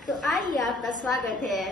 तो आइए, आपका स्वागत है।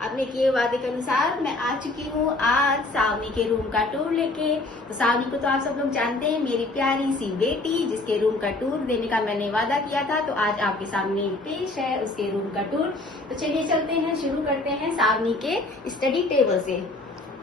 आपने किए वादे के अनुसार मैं आ चुकी हूँ आज सावनी के रूम का टूर लेके। तो सावनी को तो आप सब लोग जानते हैं, मेरी प्यारी सी बेटी, जिसके रूम का टूर देने का मैंने वादा किया था। तो आज आपके सामने पेश है उसके रूम का टूर। तो चलिए चलते हैं, शुरू करते हैं सावनी के स्टडी टेबल से।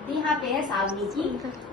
यहाँ पे है सावनी की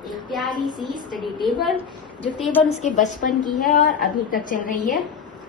एक प्यारी सी स्टडी टेबल, जो टेबल उसके बचपन की है और अभी तक चल रही है।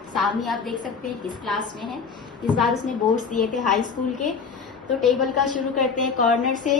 सावनी आप देख सकते हैं किस क्लास में है। इस बार उसने बोर्ड्स दिए थे हाई स्कूल के। तो टेबल का शुरू करते हैं कॉर्नर से।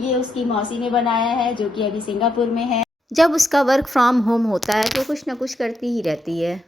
ये उसकी मौसी ने बनाया है, जो कि अभी सिंगापुर में है। जब उसका वर्क फ्रॉम होम होता है तो कुछ ना कुछ करती ही रहती है।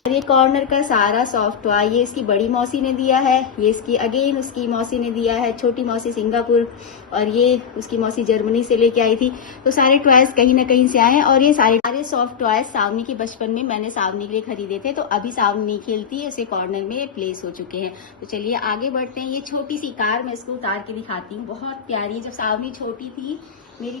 और ये कॉर्नर का सारा सॉफ्ट टॉय ये इसकी बड़ी मौसी ने दिया है। ये इसकी अगेन उसकी मौसी ने दिया है, छोटी मौसी सिंगापुर, और ये उसकी मौसी जर्मनी से लेके आई थी। तो सारे टॉयज कहीं ना कहीं से आए हैं। और ये सारे सॉफ्ट टॉयज सावनी के बचपन में मैंने सावनी के लिए खरीदे थे। तो अभी सावनी नहीं खेलती है, उसे कॉर्नर में प्लेस हो चुके हैं। तो चलिए आगे बढ़ते हैं। ये छोटी सी कार मैं इसको उतार के दिखाती हूँ, बहुत प्यारी। जब सावनी छोटी थी, मेरी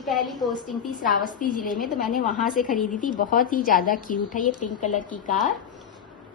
पहली पोस्टिंग थी श्रावस्ती जिले में, तो मैंने वहां से खरीदी थी। बहुत ही ज्यादा क्यूट है ये पिंक कलर की कार।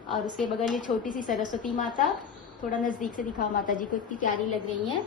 और उसके बगल ये छोटी सी सरस्वती माता, थोड़ा नजदीक से दिखाओ माता जी को, इतनी प्यारी लग रही हैं।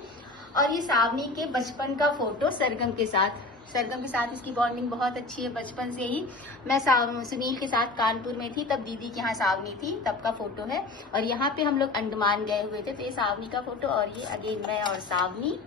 और ये सावनी के बचपन का फोटो सरगम के साथ। सरगम के साथ इसकी बॉन्डिंग बहुत अच्छी है बचपन से ही। मैं सुनील के साथ कानपुर में थी, तब दीदी के यहाँ सावनी थी, तब का फोटो है। और यहाँ पे हम लोग अंडमान गए हुए थे, तो ये सावनी का फोटो। और ये अगेन मैं और सावनी।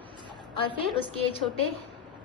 और फिर उसके छोटे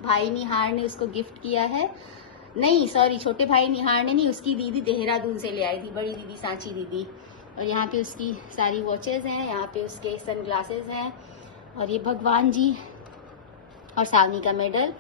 भाई निहार ने उसको गिफ्ट किया है। नहीं सॉरी, छोटे भाई निहार ने नहीं, उसकी दीदी देहरादून से ले आई थी, बड़ी दीदी सांची दीदी। और यहाँ पे उसकी सारी वॉचेस हैं, यहाँ पे उसके सनग्लासेस हैं, और ये भगवान जी और सावनी का मेडल।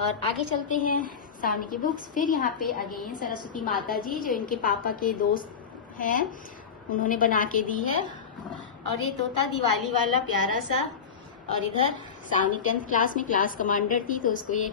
और आगे चलते हैं, सावनी की बुक्स। फिर यहाँ पे अगेन सरस्वती माता जी, जो इनके पापा के दोस्त हैं, उन्होंने बना के दी है। और ये तोता दिवाली वाला प्यारा सा। और इधर सावनी 10th क्लास में क्लास कमांडर थी, तो उसको ये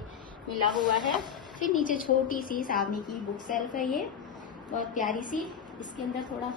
मिला हुआ है। फिर नीचे छोटी सी सावनी की बुक सेल्फ है, ये बहुत प्यारी सी। इसके अंदर थोड़ा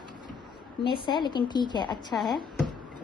मिस है, लेकिन ठीक है, अच्छा है।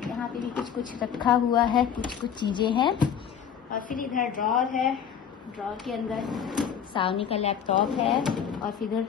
यहाँ पे भी कुछ कुछ रखा हुआ है, कुछ कुछ चीजें हैं। और फिर इधर ड्रॉर है, ड्रॉर के अंदर सावनी का लैपटॉप है। और फिर इधर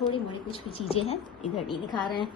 थोड़ी मोड़ी कुछ भी चीजें हैं, इधर नहीं दिखा रहे हैं।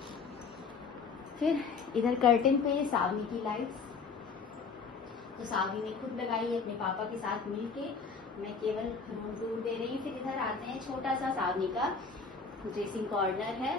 फिर इधर कर्टन पे सावनी की लाइट्स, तो सावनी ने खुद लगाई है अपने पापा के साथ मिलके। मैं केवल रूम टूर दे रही हूँ। फिर इधर आते हैं, छोटा सा सावनी का ड्रेसिंग कॉर्नर है।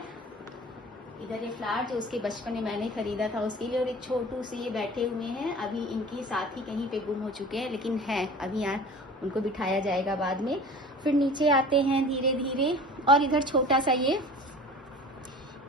इधर ये फ्लावर जो उसके बचपन में मैंने खरीदा था उसके लिए। और एक छोटू से ये बैठे हुए हैं, अभी इनके साथी कहीं पे गुम हो चुके हैं, लेकिन है अभी यहाँ, उनको बिठाया जाएगा बाद में। फिर नीचे आते हैं धीरे धीरे, और इधर छोटा सा ये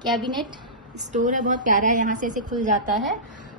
कैबिनेट स्टोर है, बहुत प्यारा है, यहाँ से ऐसे खुल जाता है।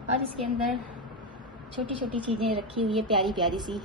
और इसके अंदर छोटी छोटी चीजें रखी हुई है, प्यारी प्यारी सी।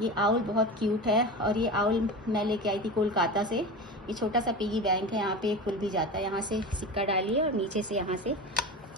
ये आउल बहुत क्यूट है, और ये आउल मैं लेके आई थी कोलकाता से। ये छोटा सा पिगी बैंक है, यहाँ पे खुल भी जाता है, यहाँ से सिक्का डालिए और नीचे से यहाँ से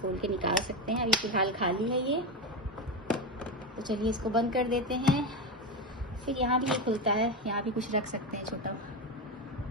खोल के निकाल सकते हैं। अभी फिलहाल खाली है ये, तो चलिए इसको बंद कर देते हैं। फिर यहाँ भी ये खुलता है, यहाँ भी कुछ रख सकते हैं, छोटा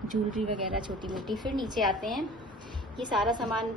ज्वेलरी वगैरह छोटी मोटी। फिर नीचे आते हैं, ये सारा सामान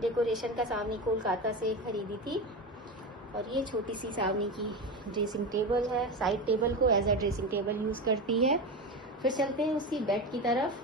डेकोरेशन का सावनी कोलकाता से खरीदी थी। और ये छोटी सी सावनी की ड्रेसिंग टेबल है, साइड टेबल को as a dressing table use करती है। फिर चलते हैं उसकी बेड की तरफ।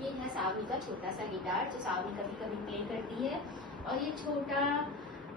ये है सावनी का छोटा सा गिटार, जो सावनी कभी कभी प्ले करती है। और ये छोटा,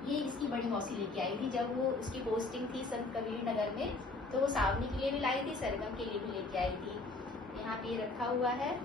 ये इसकी बड़ी मौसी लेके आई थी जब वो उसकी पोस्टिंग थी संत कबीर नगर में, तो वो सावनी के लिए भी लाई थी, सरगम के लिए भी लेके आई थी। यहाँ पे रखा हुआ है।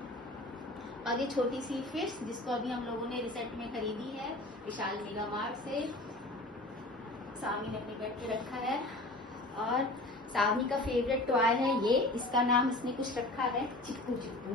और ये छोटी सी फिश, जिसको अभी हम लोगों ने रिसेट में खरीदी है विशाल मेगा मार्ट से, सावनी ने अपने बेड पे रखा है। और सावनी का फेवरेट टॉय है ये, इसका नाम इसने कुछ रखा है चिप्पू चिप्पू।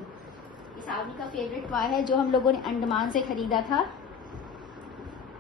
ये सावनी का फेवरेट टॉय है, जो हम लोगों ने अंडमान से खरीदा था।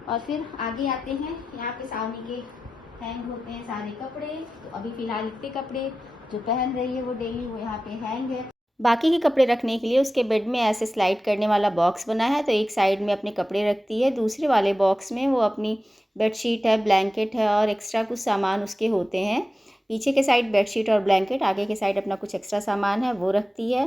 और फिर आगे आते हैं, यहाँ पे सावनी के हैंग होते हैं सारे कपड़े। तो अभी फिलहाल इतने कपड़े जो पहन रही है वो डेली, वो यहाँ पे हैंग है। बाकी के कपड़े रखने के लिए उसके बेड में ऐसे स्लाइड करने वाला बॉक्स बना है, तो एक साइड में अपने कपड़े रखती है, दूसरे वाले बॉक्स में वो अपनी बेडशीट है, ब्लैंकेट है और एक्स्ट्रा कुछ सामान उसके होते हैं। पीछे के साइड बेडशीट और ब्लैंकेट, आगे के साइड अपना कुछ एक्स्ट्रा सामान है वो रखती है।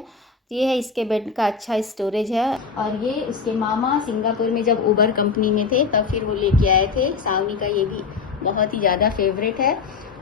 तो ये है इसके बेड का अच्छा स्टोरेज है। और ये उसके मामा सिंगापुर में जब उबर कंपनी में थे तब फिर वो लेके आए थे। सावनी का ये भी बहुत ही ज़्यादा फेवरेट है।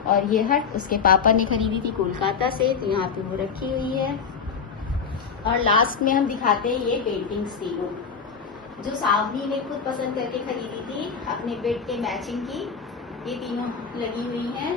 और ये हट उसके पापा ने खरीदी थी कोलकाता से, तो यहाँ पे वो रखी हुई है। और लास्ट में हम दिखाते हैं ये पेंटिंग्स की बुक। जो सावनी ने खुद पसंद करके खरीदी थी अपने बेड के मैचिंग की, ये तीनों लगी हुई हैं।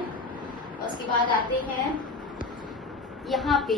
उसके बाद आते हैं यहाँ पे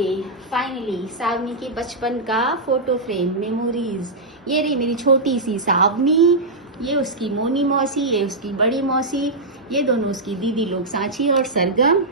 फाइनली सावनी के बचपन का फोटो फ्रेम मेमोरीज। ये रही मेरी छोटी सी सावनी, ये उसकी मोनी मौसी, ये उसकी बड़ी मौसी, ये दोनों उसकी दीदी लोग सांची और सरगम,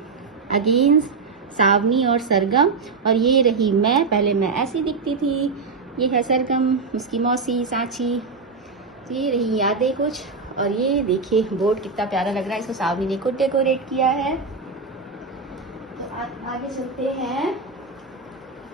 अगेंस्ट सावनी और सरगम। और ये रही मैं, पहले मैं ऐसी दिखती थी। ये है सरगम, उसकी मौसी सांची। तो ये रही यादें कुछ। और ये देखिए बोर्ड कितना प्यारा लग रहा है, इसको सावनी ने खुद डेकोरेट किया है। तो आगे चलते हैं।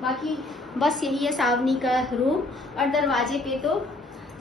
बाकी बस यही है सावनी का रूम। और दरवाजे पे तो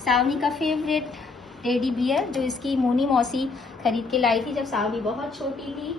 सावनी का फेवरेट टेडी बियर, जो इसकी मोनी मौसी खरीद के लाई थी जब सावनी बहुत छोटी थी।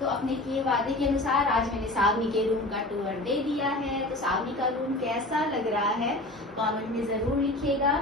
तो अपने किए वादे के अनुसार आज मैंने सावनी के रूम का टूर दे दिया है। तो सावनी का रूम कैसा लग रहा है कमेंट में ज़रूर लिखिएगा।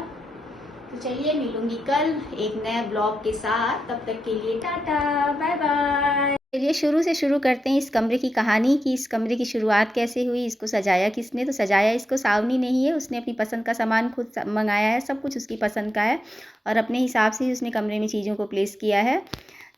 तो चलिए मिलूंगी कल एक नए ब्लॉग के साथ, तब तक के लिए टाटा बाय बाय। चलिए शुरू से शुरू करते हैं इस कमरे की कहानी कि इस कमरे की शुरुआत कैसे हुई, इसको सजाया किसने। तो सजाया इसको सावनी नहीं है, उसने अपनी पसंद का सामान खुद मंगाया है, सब कुछ उसकी पसंद का है और अपने हिसाब से ही उसने कमरे में चीज़ों को प्लेस किया है।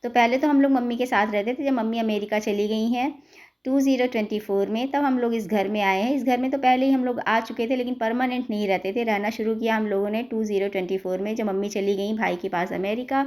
तो पहले तो हम लोग मम्मी के साथ रहते थे, जब मम्मी अमेरिका चली गई हैं 2024 में, तब हम लोग इस घर में आए हैं। इस घर में तो पहले ही हम लोग आ चुके थे, लेकिन परमानेंट नहीं रहते थे। रहना शुरू किया हम लोगों ने 2024 में, जब मम्मी चली गई भाई के पास अमेरिका,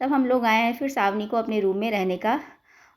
तब हम लोग आए हैं। फिर सावनी को अपने रूम में रहने का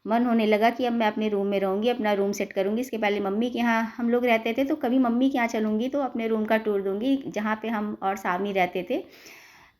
मन होने लगा कि अब मैं अपने रूम में रहूँगी, अपना रूम सेट करूँगी। इसके पहले मम्मी के यहाँ हम लोग रहते थे, तो कभी मम्मी के यहाँ चलूँगी तो अपने रूम का टूर दूँगी जहाँ पे हम और सावनी रहते थे।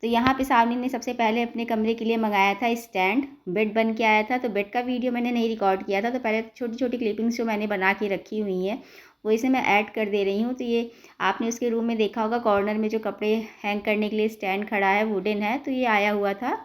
तो यहाँ पे सावनी ने सबसे पहले अपने कमरे के लिए मंगाया था स्टैंड, बेड बन के आया था। तो बेड का वीडियो मैंने नहीं रिकॉर्ड किया था, तो पहले छोटी छोटी क्लिपिंग्स जो मैंने बना के रखी हुई हैं वो इसे मैं ऐड कर दे रही हूँ। तो ये आपने उसके रूम में देखा होगा, कॉर्नर में जो कपड़े हैंग करने के लिए स्टैंड खड़ा है, वुडन है, तो ये आया हुआ था,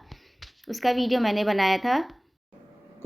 उसका वीडियो मैंने बनाया था।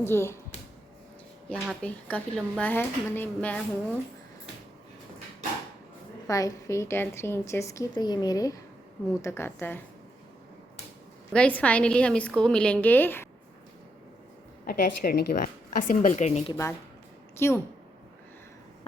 ये यहाँ पे काफ़ी लंबा है, मैं हूँ 5 फीट एंड 3 इंचेस की, तो ये मेरे मुँह तक आता है। गाइस फाइनली हम इसको मिलेंगे अटैच करने के बाद, असेंबल करने के बाद। क्यों,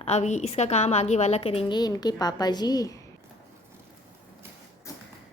अभी इसका काम आगे वाला करेंगे इनके पापा जी।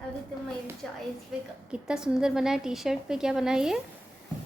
अभी तो मेरी चॉइस पे कितना सुंदर बना है, टी शर्ट पे क्या बना है ये,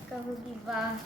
कहूँगी वाह,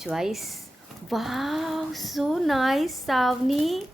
चॉइस, वाह so nice Saavni,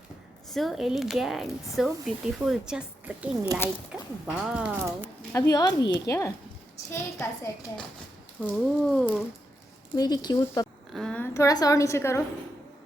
so elegant, so beautiful, just looking like वाह। अभी और भी है क्या? 6 का सेट है। ओह मेरी क्यूट थोड़ा सा और नीचे करो,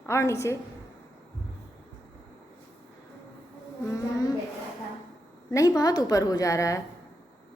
और नीचे। नहीं बहुत ऊपर हो जा रहा है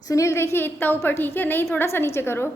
सुनील, देखिए इतना ऊपर ठीक है, नहीं थोड़ा सा नीचे करो।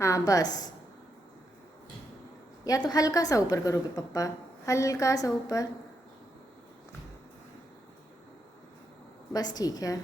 हाँ बस, या तो हल्का सा ऊपर करोगे पप्पा, हल्का सा ऊपर, बस ठीक है।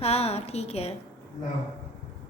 हाँ ठीक है,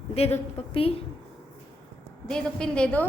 दे दो पप्पी, दे दो पिन, दे दो।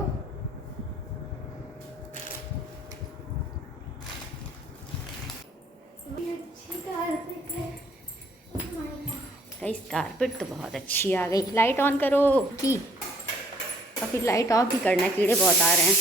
इस कारपेट तो बहुत अच्छी आ गई। लाइट ऑन करो की, और फिर लाइट ऑफ भी करना, कीड़े बहुत आ रहे हैं।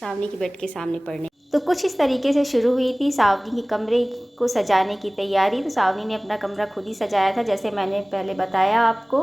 सावनी के बेड के सामने पड़ने। तो कुछ इस तरीके से शुरू हुई थी सावनी के कमरे को सजाने की तैयारी। तो सावनी ने अपना कमरा खुद ही सजाया था, जैसे मैंने पहले बताया आपको।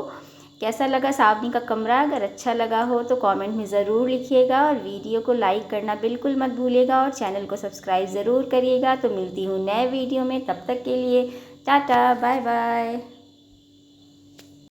कैसा लगा सावनी का कमरा? अगर अच्छा लगा हो तो कमेंट में ज़रूर लिखिएगा, और वीडियो को लाइक करना बिल्कुल मत भूलिएगा, और चैनल को सब्सक्राइब ज़रूर करिएगा। तो मिलती हूँ नए वीडियो में, तब तक के लिए टाटा बाय बाय।